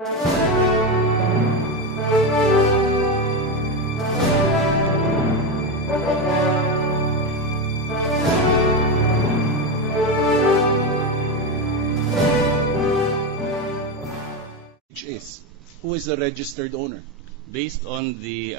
Who is the registered owner? Based on the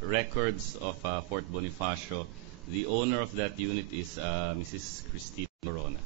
records of Fort Bonifacio, the owner of that unit is Mrs. Cristina Corona.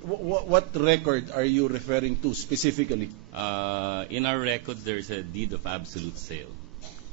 What record are you referring to specifically? In our records, there is a deed of absolute sale.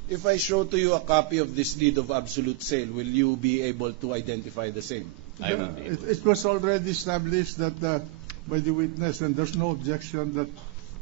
If I show to you a copy of this deed of absolute sale, will you be able to identify the same? I will be able. It was already established that by the witness, and there's no objection, that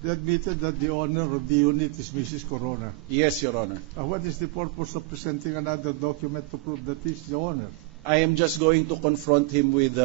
they admitted that the owner of the unit is Mrs. Corona. Yes, Your Honor. What is the purpose of presenting another document to prove that he's the owner? I am just going to confront him with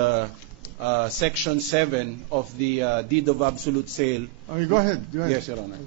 Section 7 of the deed of absolute sale. Go ahead. Yes, Your Honor.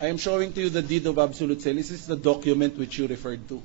I am showing to you the deed of absolute sale. This is the document which you referred to.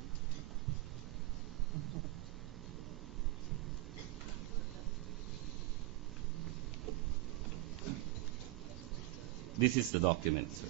This is the document, sir.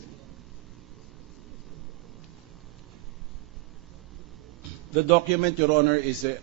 The document, Your Honor, has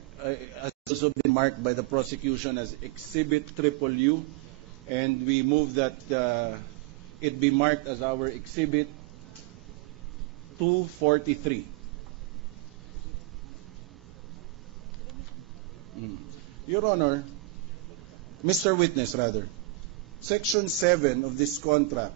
also been marked by the prosecution as Exhibit UU, and we move that it be marked as our Exhibit 243. Your Honor, Mr. Witness, rather, Section 7 of this contract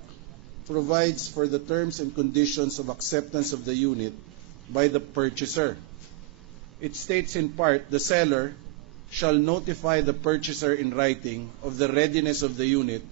provides for the terms and conditions of acceptance of the unit by the purchaser. It states in part, the seller shall notify the purchaser in writing of the readiness of the unit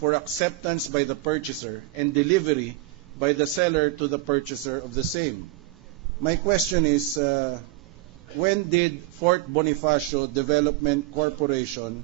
for acceptance by the purchaser and delivery by the seller to the purchaser of the same. My question is, when did Fort Bonifacio Development Corporation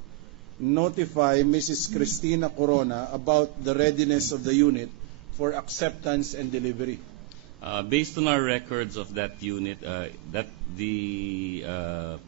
notify Mrs. Cristina Corona about the readiness of the unit for acceptance and delivery? Based on our records of that unit, that the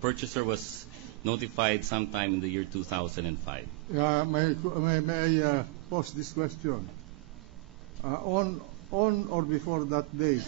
purchaser was notified sometime in the year 2005. May I pose this question? On or before that date,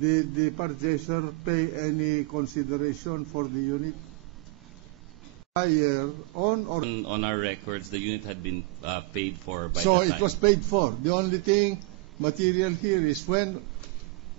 did the purchaser pay any consideration for the unit? On our records, the unit had been paid for by so the time. It was paid for. The only thing material here is when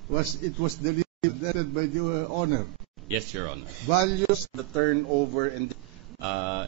it was delivered by the owner. Yes, Your Honor. Values, the turnover and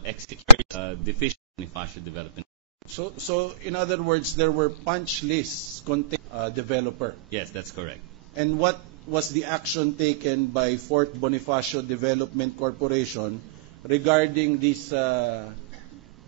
executed deficient Bonifacio Development. So in other words, there were punch lists containing developer. Yes, that's correct. And what was the action taken by Fort Bonifacio Development Corporation regarding these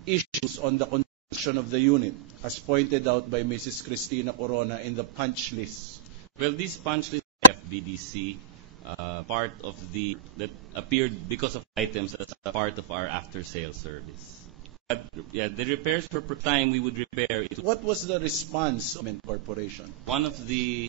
issues on the construction of the unit, as pointed out by Mrs. Cristina Corona in the punch list? Well, this punch list FBDC, part of that appeared because of items as a part of our after-sale service. Yeah, the repairs per time we would repair. What was the response of the corporation? One of the,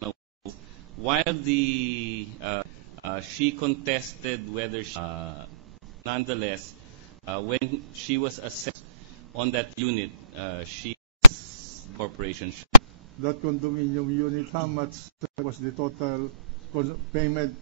while she contested whether she, nonetheless, when she was assessed on that unit, corporation. That condominium unit, how much was the total payment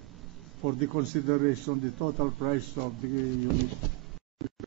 for the consideration, the total price of the unit,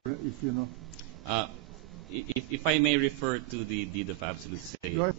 if you know? If I may refer to the deed of absolute sale.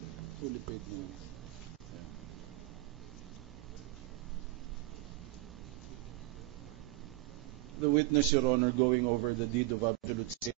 The witness, Your Honor, going over the deed of absolute sale,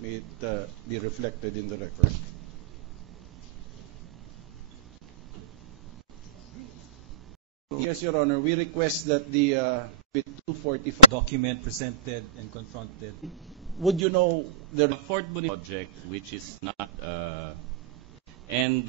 may it be reflected in the record. Yes, Your Honor, we request that the 245 document presented and confronted. Would you know the Fort Bonifacio project, which is not in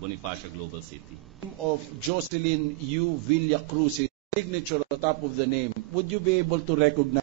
Bonifacio Global City, of Jocelyn U. Villacruz, signature on the top of the name, would you be able to recognize?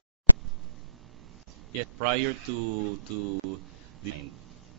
Yes, prior to the.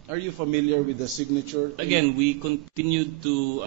Are you familiar with the signature? Again, we continued to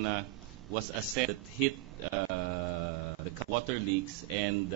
was assessed that hit the water leaks, and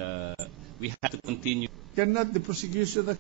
we had to continue. Cannot the prosecution?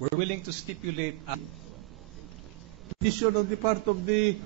We're willing to stipulate. decision on the part of the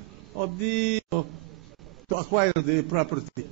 to acquire the property.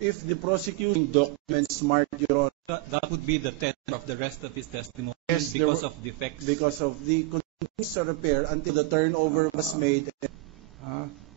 If the prosecuting documents mark, Your Honor, That would be the test of the rest of his testimony Yes, there because were- of defects. because of the continuous repair until the turnover was made.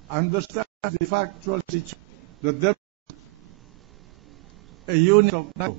Understand the factual situation that there a unit of now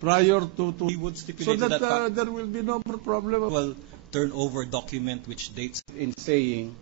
prior to We would so stipulate that, that fact. there will be no more problem. Well, turnover document which dates In saying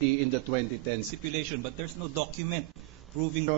in the 2010 stipulation, but there's no document proving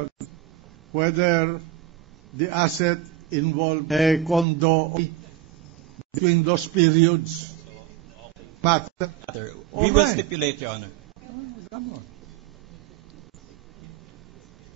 Whether the asset involved a condo between those periods matter. matter. All We will right. stipulate, Your Honor. Come on.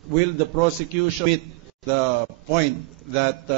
will the prosecution meet the point that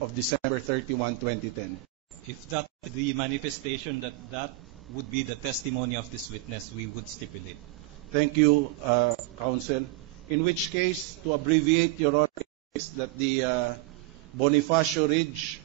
of December 31, 2010? If that the manifestation that would be the testimony of this witness, we would stipulate. Thank you, counsel. In which case, to abbreviate, Your Honor, is that the Bonifacio Ridge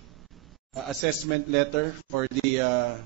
assessment letter for the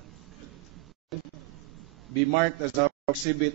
be marked as our Exhibit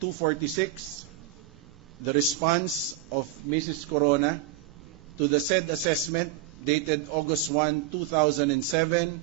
246, the response of Mrs. Corona to the said assessment dated August 1, 2007,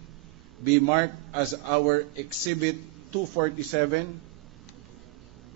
be marked as our Exhibit 247,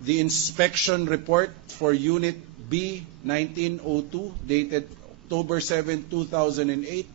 the inspection report for Unit B 1902 dated October 7, 2008,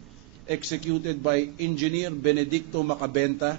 executed by Engineer Benedicto Macabenta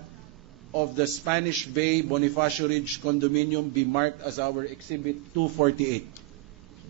of the Spanish Bay Bonifacio Ridge Condominium, be marked as our Exhibit 248.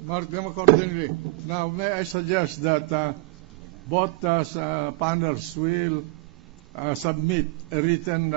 Mark them accordingly. Now, may I suggest that both panels will submit a written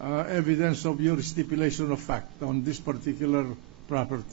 evidence of your stipulation of fact on this particular property.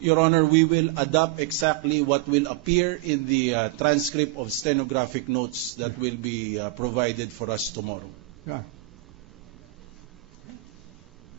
Your Honor, we will adopt exactly what will appear in the transcript of stenographic notes that will be provided for us tomorrow. Yeah.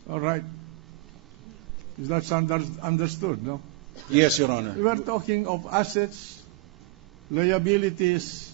All right. Is that understood, no? Yes, Your Honor. We are talking of assets, liabilities,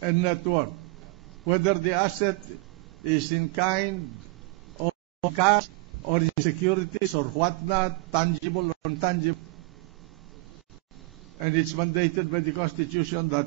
and net worth. Whether the asset is in kind or cash or in securities or whatnot, tangible or intangible. And it's mandated by the Constitution that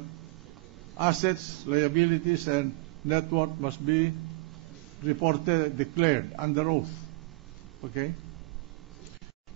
assets, liabilities, and net worth must be reported, declared under oath. Okay?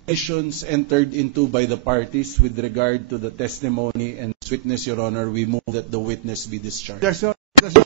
Conditions entered into by the parties with regard to the testimony and witness, Your Honor, we move that the witness be discharged. Yes, sir.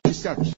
Discharge.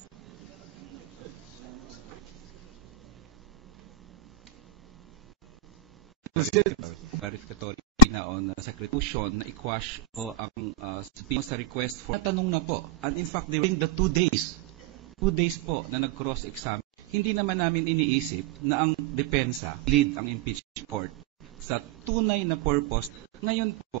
Clarificatory na on secretion na i-quash o ang subpoena sa request for natanong na po. And in fact, during the 2 days po na nag-cross-examine, hindi naman namin iniisip na ang depensa lead ang impeachment court sa tunay na purpose. Ngayon po,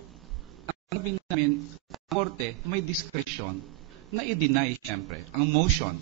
ang sabi namin, ang korte may discretion na i-deny siyempre ang motion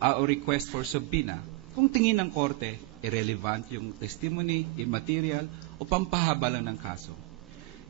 o request for subpoena kung tingin ng korte irrelevant yung testimony, immaterial, o pampahaba lang ng kaso.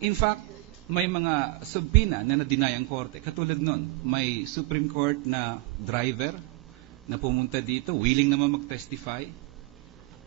In fact, may mga subpoena na na-deny ang korte. Katulad nun, may Supreme Court na driver na pumunta dito, willing naman mag-testify.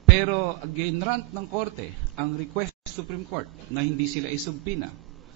Pero again, grant ng korte ang request sa Supreme Court na hindi sila isubpoena.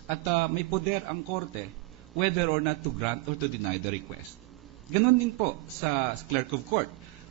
At may poder ang korte whether or not to grant or to deny the request. Ganon din po sa clerk of court.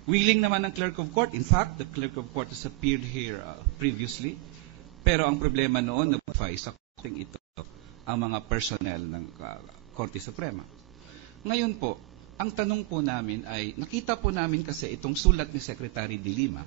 Willing naman ng clerk of court. In fact, the clerk of court has appeared here previously. Pero ang problema noon, na-verify sa korting ito ang mga personnel ng Korte Suprema. Ngayon po, ang tanong po namin ay, nakita po namin kasi itong sulat ni Secretary De Lima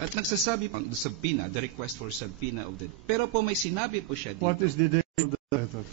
at nagsasabi po the subpoena, the request for subpoena of the... Pero po may sinabi po siya dito. What is the date of the letter?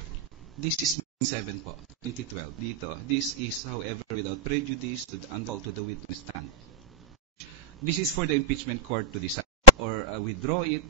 This is 7 po, 2012. Dito, this is, however, without prejudice to the witness stand. This is for the impeachment court to decide or withdraw it.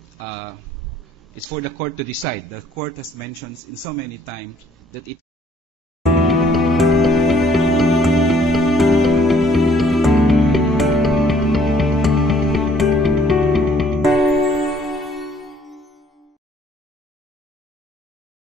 It's for the court to decide. The court has mentioned in so many times that it